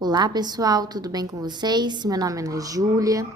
Olá pessoal, tudo bem com vocês? Meu nome é Ana Júlia,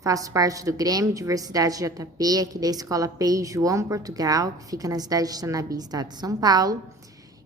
faço parte do Grêmio Diversidade JP, aqui da Escola PEI João Portugal, que fica na cidade de Tanabi, estado de São Paulo.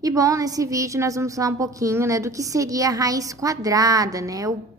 E bom, nesse vídeo nós vamos falar um pouquinho, do que seria a raiz quadrada,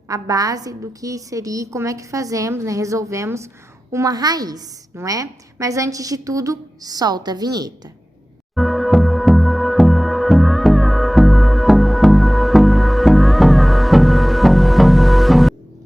a base do que seria e como é que fazemos, resolvemos uma raiz, não é? Mas antes de tudo, solta a vinheta.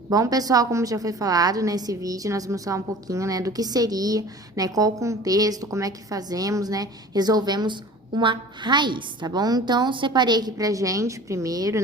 Bom, pessoal, como já foi falado nesse vídeo, nós vamos falar um pouquinho, do que seria, qual o contexto, como é que fazemos, resolvemos uma raiz, tá bom? Então, separei aqui pra gente, primeiro,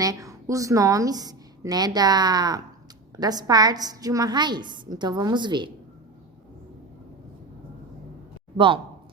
os nomes, das partes de uma raiz. Então, vamos ver. Bom,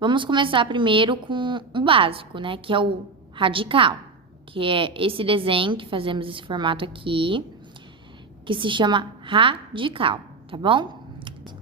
vamos começar primeiro com o básico, que é o radical, que é esse desenho que fazemos esse formato aqui, que se chama radical, tá bom?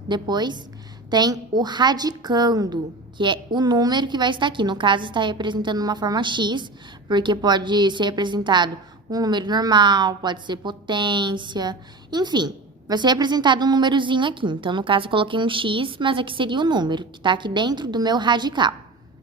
Depois tem o radicando, que é o número que vai estar aqui. No caso, está representando uma forma X, porque pode ser representado um número normal, pode ser potência, enfim, vai ser representado um númerozinho aqui. Então, no caso, eu coloquei um X, mas aqui seria o número, que tá aqui dentro do meu radical.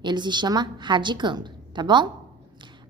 Ele se chama radicando, tá bom?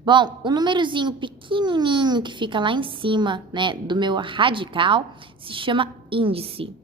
Bom, o númerozinho pequenininho que fica lá em cima, do meu radical, se chama índice,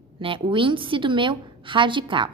o índice do meu radical,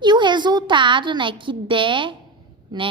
E o resultado, que der,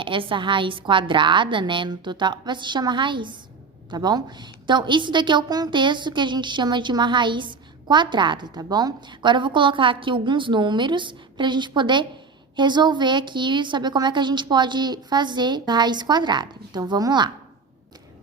essa raiz quadrada, no total, vai se chamar raiz, tá bom? Então, isso daqui é o contexto que a gente chama de uma raiz quadrada, tá bom? Agora, eu vou colocar aqui alguns números pra gente poder resolver aqui e saber como é que a gente pode fazer a raiz quadrada. Então, vamos lá.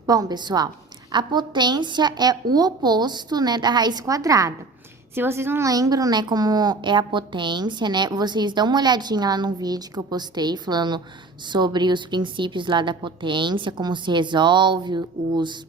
Bom, pessoal, a potência é o oposto, da raiz quadrada. Se vocês não lembram, como é a potência, vocês dão uma olhadinha lá no vídeo que eu postei falando sobre os princípios lá da potência, como se resolve os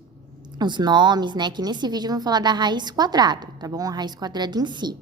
nomes, que nesse vídeo eu vou falar da raiz quadrada, tá bom? A raiz quadrada em si.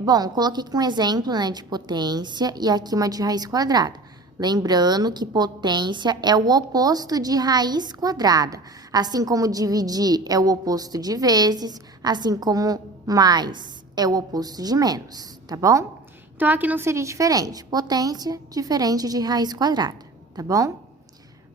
Bom, coloquei aqui um exemplo, de potência e aqui uma de raiz quadrada. Lembrando que potência é o oposto de raiz quadrada. Assim como dividir é o oposto de vezes, assim como mais é o oposto de menos, tá bom? Então, aqui não seria diferente. Potência diferente de raiz quadrada, tá bom?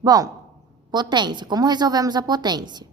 Bom, potência. Como resolvemos a potência?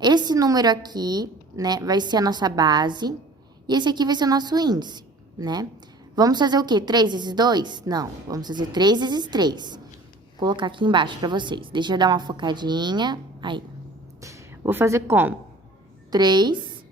Esse número aqui, vai ser a nossa base. E esse aqui vai ser o nosso índice, Vamos fazer o quê? 3 vezes 2? Não, vamos fazer 3 vezes 3. Vou colocar aqui embaixo pra vocês. Deixa eu dar uma focadinha. Aí. Vou fazer como? 3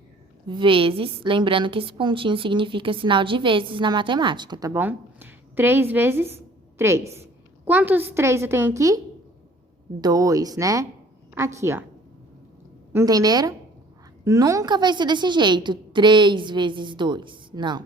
vezes... Lembrando que esse pontinho significa sinal de vezes na matemática, tá bom? 3 vezes 3. Quantos 3 eu tenho aqui? 2, Aqui, ó. Entenderam? Nunca vai ser desse jeito, 3 vezes 2. Não,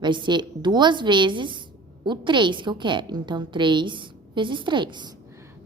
vai ser 2 vezes o 3 que eu quero. Então, 3 vezes 3.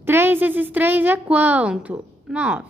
3 vezes 3 é quanto? 9.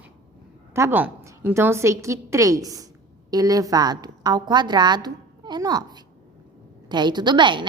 Tá bom. Então, eu sei que 3 elevado ao quadrado é 9. Até aí, tudo bem,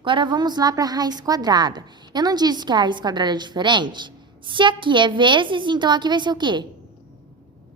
Agora, vamos lá para a raiz quadrada. Eu não disse que a raiz quadrada é diferente? Se aqui é vezes, então aqui vai ser o quê?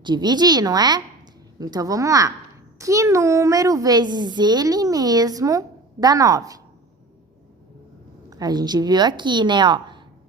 Dividir, não é? Então, vamos lá. Que número vezes ele mesmo dá 9? A gente viu aqui, ó.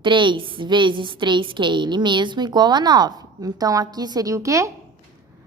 3 vezes 3, que é ele mesmo, igual a 9. Então, aqui seria o quê?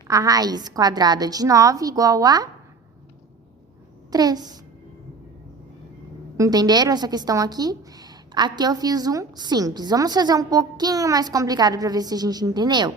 A raiz quadrada de 9 igual a 3. Entenderam essa questão aqui? Aqui eu fiz um simples. Vamos fazer um pouquinho mais complicado para ver se a gente entendeu.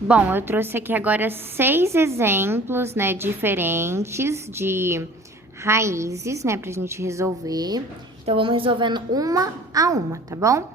Bom, eu trouxe aqui agora 6 exemplos, diferentes de raízes, pra gente resolver. Então, vamos resolvendo uma a uma, tá bom?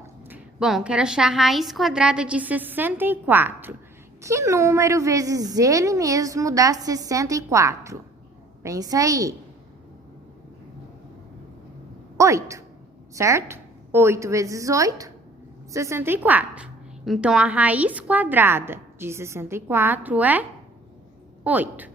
Bom, eu quero achar a raiz quadrada de 64. Que número vezes ele mesmo dá 64? Pensa aí. 8, certo? 8 vezes 8, 64. Então, a raiz quadrada de 64 é 8.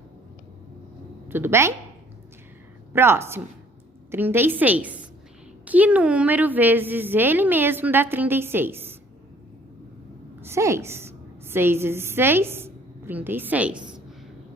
Tudo bem? Próximo, 36. Que número vezes ele mesmo dá 36? 6. 6 vezes 6, 36.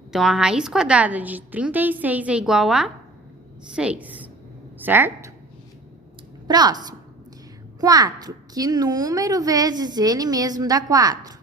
Então, a raiz quadrada de 36 é igual a 6, certo? Próximo. 4. Que número vezes ele mesmo dá 4?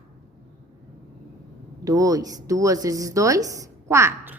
2. 2 vezes 2, 4.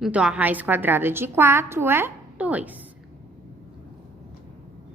Então, a raiz quadrada de 4 é 2.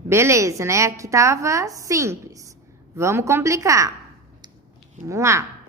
Beleza, né? Aqui tava simples. Vamos complicar. Vamos lá.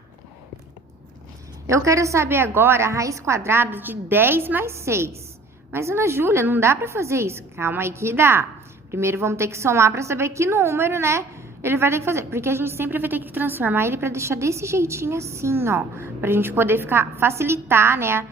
Eu quero saber agora a raiz quadrada de 10 mais 6. Mas, Ana Júlia, não dá pra fazer isso. Calma aí que dá. Primeiro vamos ter que somar pra saber que número, né? Ele vai ter que fazer. Porque a gente sempre vai ter que transformar ele pra deixar desse jeitinho assim, ó. Pra gente poder facilitar, né?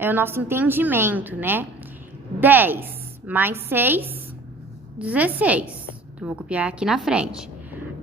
O nosso entendimento, né? 10 mais 6... 16. Então, vou copiar aqui na frente.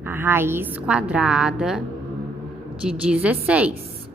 A raiz quadrada de 16.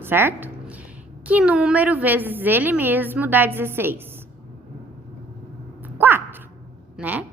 Certo? Que número vezes ele mesmo dá 16? 4, né?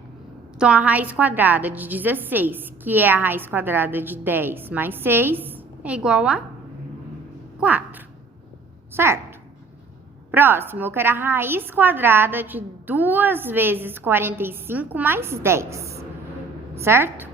Então, a raiz quadrada de 16, que é a raiz quadrada de 10 mais 6, é igual a 4. Certo? Próximo, eu quero a raiz quadrada de 2 vezes 45 mais 10, certo?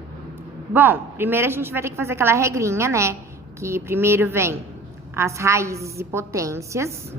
Bom, primeiro a gente vai ter que fazer aquela regrinha, né? Que primeiro vem as raízes e potências.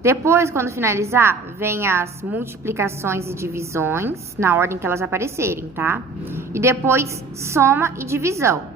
Depois, quando finalizar, vem as multiplicações e divisões, na ordem que elas aparecerem, tá? E depois, soma e divisão,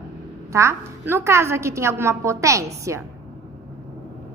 tá? No caso aqui, tem alguma potência?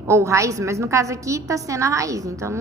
Ou raiz, mas no caso aqui tá sendo a raiz, então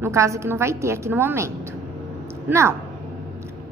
no caso aqui não vai ter aqui no momento. Não.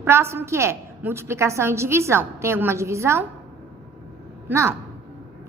Próximo que é multiplicação e divisão. Tem alguma divisão? Não.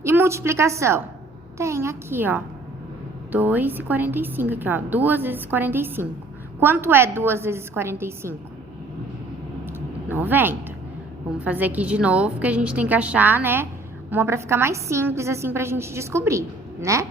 E multiplicação? Tem aqui, ó. 2 e 45 aqui, ó. 2 vezes 45. Quanto é 2 vezes 45? 90. Vamos fazer aqui de novo, que a gente tem que achar, né? Uma pra ficar mais simples, assim, pra gente descobrir, né?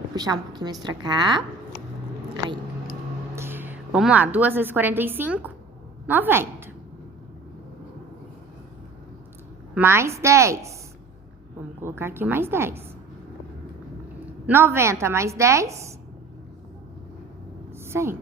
Vou puxar um pouquinho mais pra cá. Aí. Vamos lá. 2 vezes 45, 90. Mais 10. Vamos colocar aqui mais 10. 90 mais 10, 100.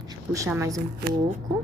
Deixa eu puxar mais um pouco.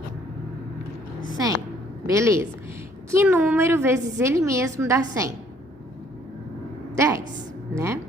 100. Beleza. Que número vezes ele mesmo dá 100? 10, né?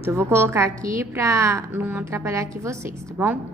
Então, eu vou colocar aqui pra não atrapalhar aqui vocês, tá bom?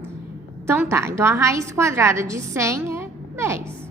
Então, tá. Então, a raiz quadrada de 100 é 10.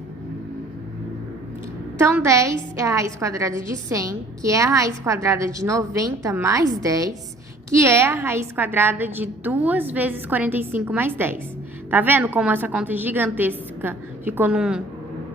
Então, 10 é a raiz quadrada de 100, que é a raiz quadrada de 90 mais 10, que é a raiz quadrada de 2 vezes 45 mais 10. Tá vendo como essa conta gigantesca ficou num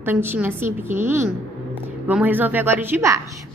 tantinho assim, pequenininho? Vamos resolver agora os de baixo.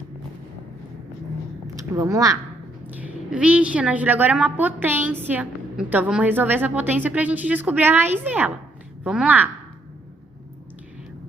Vamos lá. Vixe, Ana Júlia, agora é uma potência. Então, vamos resolver essa potência pra gente descobrir a raiz dela. Vamos lá.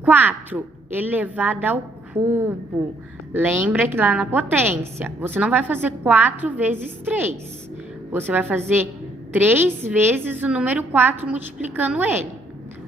4 elevado ao cubo. Lembra que lá na potência, você não vai fazer 4 vezes 3. Você vai fazer 3 vezes o número 4 multiplicando ele.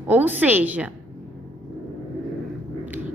Ou seja,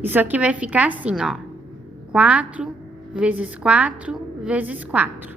isso aqui vai ficar assim, ó. 4 vezes 4 vezes 4.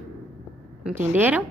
Entenderam?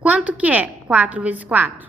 Quanto que é 4 vezes 4?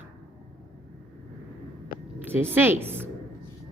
16.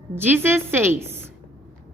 16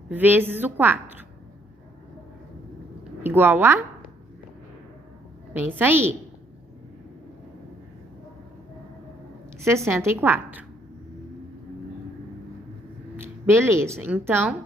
vezes o 4. Igual a? Pensa aí. 64. Beleza, então,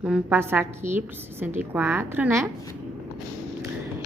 vamos passar aqui para 64, né?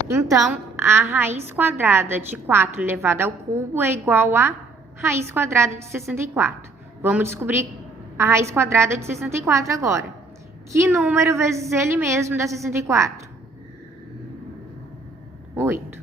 Então, a raiz quadrada de 4 elevado ao cubo é igual a raiz quadrada de 64. Vamos descobrir a raiz quadrada de 64 agora. Que número vezes ele mesmo dá 64? 8.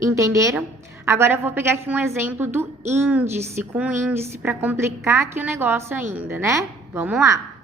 Entenderam? Agora, eu vou pegar aqui um exemplo do índice, com índice para complicar aqui o negócio ainda, né? Vamos lá.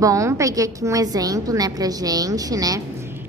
Bom, peguei aqui um exemplo, né, pra gente, né?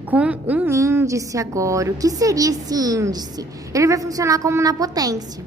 com um índice agora. O que seria esse índice? Ele vai funcionar como na potência.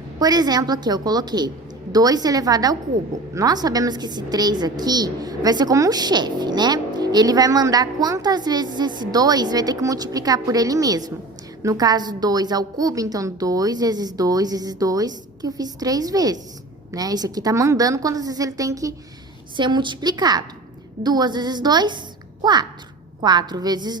Por exemplo, aqui eu coloquei 2 elevado ao cubo. Nós sabemos que esse 3 aqui vai ser como um chefe, né? Ele vai mandar quantas vezes esse 2 vai ter que multiplicar por ele mesmo. No caso, 2 ao cubo, então 2 vezes 2 vezes 2, que eu fiz 3 vezes, né? Esse aqui tá mandando quantas vezes ele tem que ser multiplicado. 2 vezes 2, 4. 4 vezes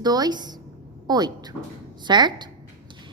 2, 8, certo?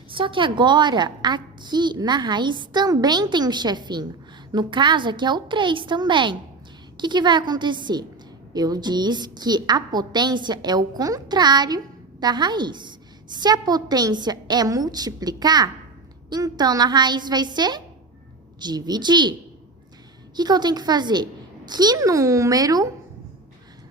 Só que agora, aqui na raiz também tem um chefinho. No caso, aqui é o 3 também. O que vai acontecer? Eu disse que a potência é o contrário da raiz. Se a potência é multiplicar, então na raiz vai ser dividir. O que eu tenho que fazer? Que número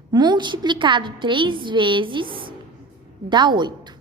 multiplicado 3 vezes dá 8?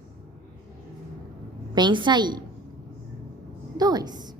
Pensa aí. 2,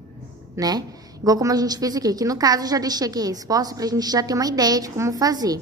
né? Igual como a gente fez aqui. Que no caso eu já deixei aqui a resposta pra gente já ter uma ideia de como fazer.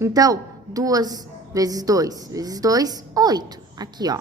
Então, 2 vezes 2 vezes 2, 8. Aqui, ó.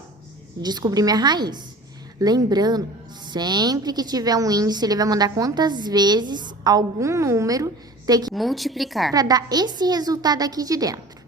Descobri minha raiz. Lembrando, sempre que tiver um índice, ele vai mandar quantas vezes algum número tem que multiplicar para dar esse resultado aqui de dentro.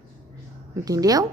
Entendeu?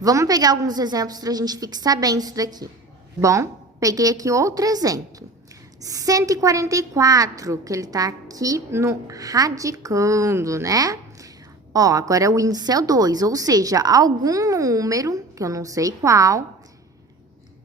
Vamos pegar alguns exemplos para a gente fixar bem isso daqui. Bom, peguei aqui outro exemplo. 144, que ele tá aqui no radicando, né? Ó, agora o índice é o 2, ou seja, algum número, que eu não sei qual,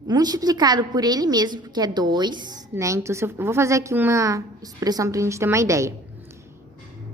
multiplicado por ele mesmo, porque é 2, né? Então, eu vou fazer aqui uma expressão pra gente ter uma ideia.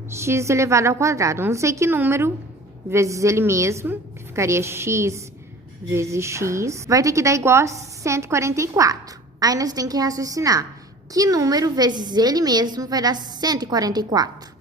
X elevado ao quadrado. Eu não sei que número vezes ele mesmo, que ficaria x vezes x, vai ter que dar igual a 144. Aí, nós temos que raciocinar. Que número vezes ele mesmo vai dar 144?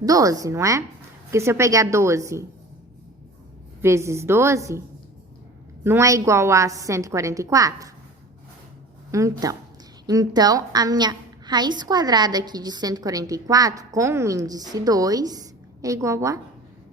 12, não é? Porque se eu pegar 12 vezes 12... não é igual a 144? Então, a minha raiz quadrada aqui de 144, com o índice 2, é igual a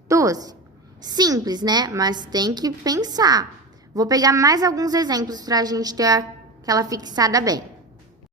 12. Simples, né? Mas tem que pensar. Vou pegar mais alguns exemplos para a gente ter aquela fixada bem.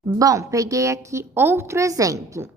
Bom, peguei aqui outro exemplo.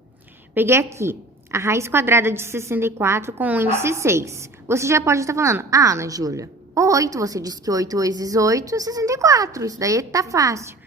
Peguei aqui a raiz quadrada de 64 com o índice 6. Você já pode estar falando, ah, Ana Júlia, 8, você disse que 8 vezes 8 é 64, isso daí tá fácil.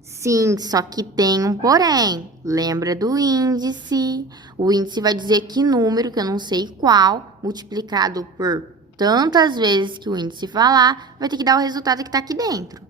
Sim, só que tem um porém. Lembra do índice? O índice vai dizer que número, que eu não sei qual, multiplicado por tantas vezes que o índice falar, vai ter que dar o resultado que tá aqui dentro,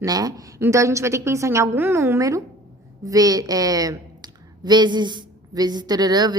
né? Então, a gente vai ter que pensar em algum número, vezes tarará,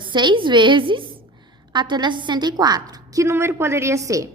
6 vezes, até dar 64. Que número poderia ser?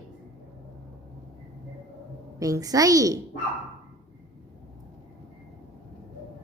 Pensa aí.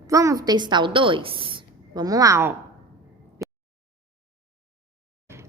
Vamos testar o 2? Vamos lá, ó.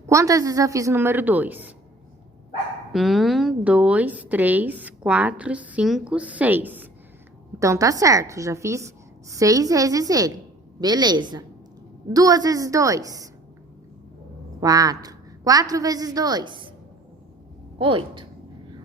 Quantas vezes eu fiz o número 2? 1, 2, 3, 4, 5, 6. Então, tá certo. Já fiz 6 vezes ele. Beleza. 2 vezes 2? 4. 4 vezes 2? 8.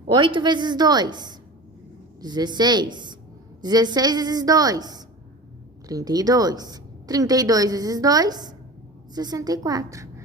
8 vezes 2? 16. 16 vezes 2? 32. 32 vezes 2? 64.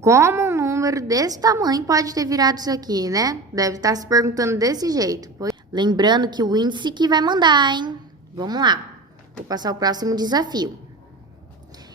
Como um número desse tamanho pode ter virado isso aqui, né? Deve estar se perguntando desse jeito. Lembrando que o índice que vai mandar, hein? Vamos lá. Vou passar o próximo desafio.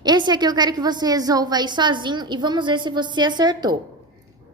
Esse aqui eu quero que você resolva aí sozinho e vamos ver se você acertou.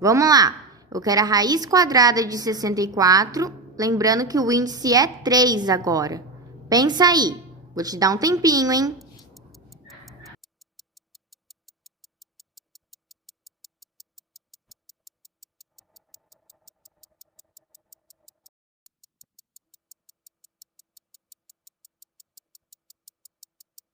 Vamos lá. Eu quero a raiz quadrada de 64. Lembrando que o índice é 3 agora. Pensa aí. Vou te dar um tempinho, hein?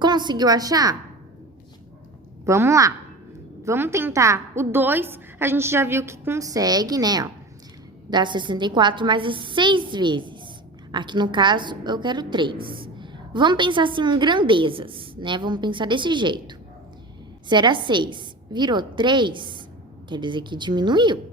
Conseguiu achar? Vamos lá. Vamos tentar o 2. A gente já viu que consegue, né? Ó, dá 64 mais 6 vezes. Aqui no caso, eu quero 3. Vamos pensar assim em grandezas, né? Vamos pensar desse jeito. 0 a 6 virou 3. Quer dizer que diminuiu.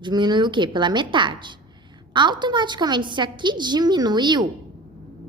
Diminuiu o quê? Pela metade. Automaticamente, se aqui diminuiu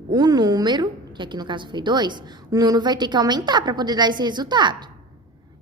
o número, que aqui no caso foi 2, o número vai ter que aumentar para poder dar esse resultado.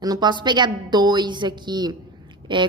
Eu não posso pegar 2 aqui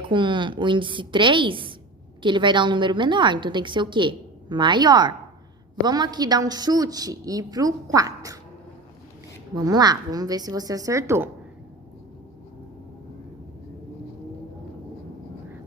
com o índice 3, que ele vai dar um número menor. Então, tem que ser o quê? Maior. Vamos aqui dar um chute e ir pro 4. Vamos lá, vamos ver se você acertou.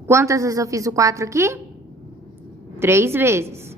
Quantas vezes eu fiz o 4 aqui? 3 vezes.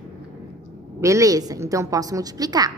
Beleza, então posso multiplicar.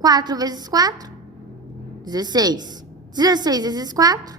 4 vezes 4, 16. 16 vezes 4,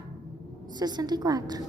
64.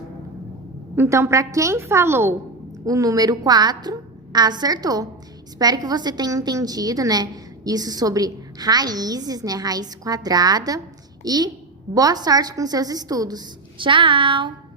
Então, para quem falou o número 4, acertou. Espero que você tenha entendido, né? Isso sobre raízes, né? Raiz quadrada. E boa sorte com seus estudos. Tchau!